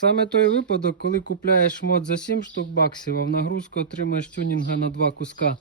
Саме той випадок, коли купляєш мод за 7 штук баксів, а в нагрузку отримаєш тюнінга на 2 куска.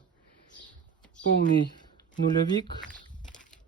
Повний нульовік,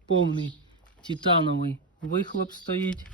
повний титановий вихлоп стоїть,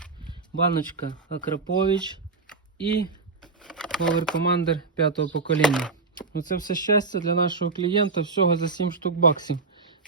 баночка Акрапович і Power Commander 5-го покоління. Це все щастя для нашого клієнта всього за 7 штук баксів.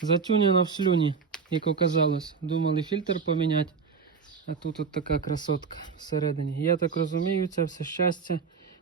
Затюнено в слюні, як оказалось. Думали фільтр поміняти, а тут от така красотка всередині. Я так розумію, це все щастя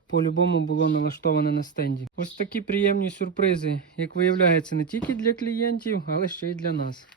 по-любому було налаштоване на стенді. Ось такі приємні сюрпризи, як виявляється, не тільки для клієнтів, але ще й для нас.